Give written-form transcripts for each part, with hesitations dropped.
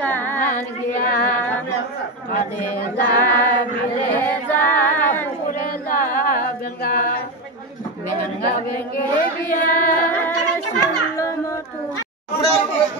গান গিয়া কালে যা মিলে যা পুকুরে যা বেঙ্গা বেঙ্গা বেঙ্গে বিয়া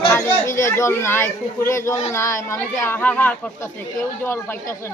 খালের বিলে জল নাই, পুকুরে জল নাই, মানুষে হাহাকার করতেছে, কেউ জল পাইতেছে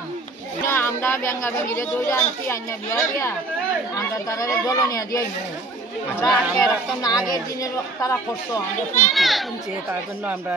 না। আমরা বেঙ্গা বেঙ্গিরে দৌড়ে আনছি, আইনা বিয়া দিয়া আমরা তারা জল নিয়ে দিয়াই আমরা আগে রাখতাম না, আগের দিনের তারা করতো, আমরা শুনছি তার জন্য আমরা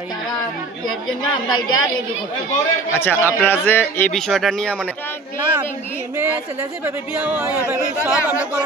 এর জন্য আমরা এটা রেডি করছি। আচ্ছা, আপনারা যে এই বিষয়টা নিয়ে মানে মেয়ে ছেলে যেভাবে বিয়া হয় এভাবে সব আমরা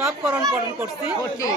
সব করণ করছি,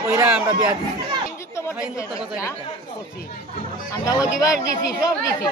ওইরা আমরা বিয়া দিচ্ছি। আমরা ওদিবার দিছি, সব দিছি।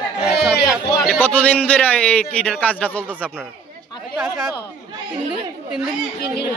কতদিন ধরে এইটার কাজটা চলতেছে আপনার? তিন দিন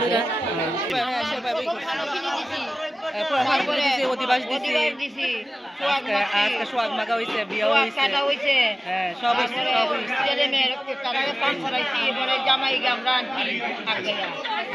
অধিবাস দিছি, আজকে সোয়াগ মাগা হয়েছে, বিয়া হয়েছে, সব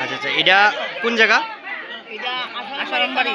আচ্ছা, এটা কোন জায়গা? এটা আসারাম বাড়ি।